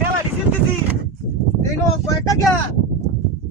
মেলা দিছি দিছি এই নো কয়েকটা গিয়া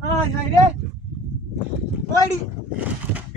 হাই হাই রে ওইডি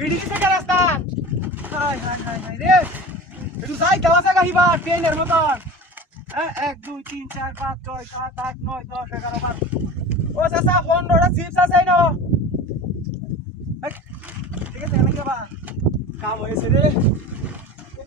এডি কিসে কা রাস্তা হাই হাই হাই হাই রে একটু যাই দেওয়া জায়গা হিবা ট্রেনের মতন হ্যাঁ 1 2 3 4 5 6 7 8 9 10 11 12 ও চাচা 15টা চিপস আছে নো ঠিক আছে নাকি বা কাম হয়েছে রে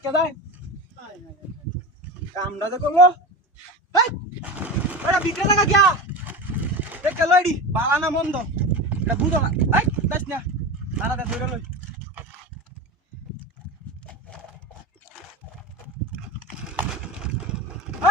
কে যাই কামটা তো করলো হেই ওরা বিক্রে জায়গা গিয়া দেখ লইডি বালা না মন্দ এটা বুঝো না এই দাস না তারা দে ধরে লই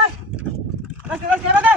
এই দাস দাস কেন দে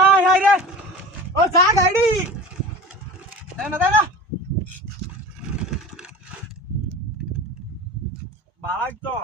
আয় হাই রে ও যা গাড়ি দে না বালাই তো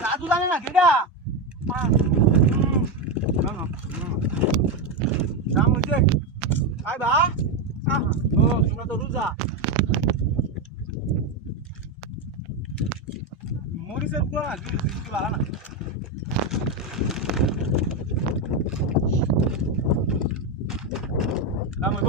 জাদু জানে না কেডা দাম হচ্ছে আই বা ও তোমরা তো রোজা মরিচের পুরো না কি ভালো না দাম হইব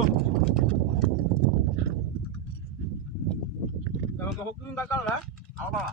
দাম তো হুকুম দা কাল না আবা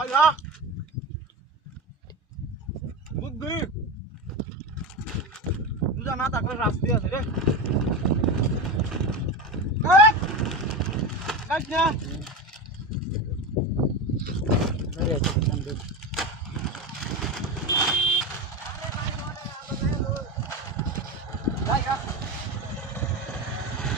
আয়া বুদ্ধি রোজা না থাকলে রাস্তা আছে রে কাট না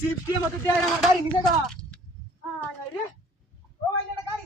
সিফটি মত দেয় আমার গাড়ি নিছে গা আয় আয় রে ও ভাই এটা গাড়ি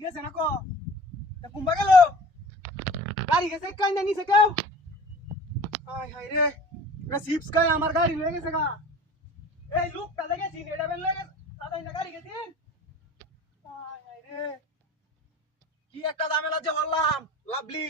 গেছে না কো তা কুম্বা গেল গাড়ি গেছে কাই না নিছে কেউ আয় হায় রে এটা সিপস কাই আমার গাড়ি লয়ে গেছে গা এই লুকটা লেগেছি এটা বেল লাগে দাদা না গাড়ি গেছে আয় হায় রে কি একটা ঝামেলা যে হলাম লাভলি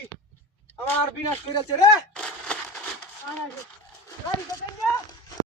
আমার বিনাশ করেছে রে আয় হায় গাড়ি গেছে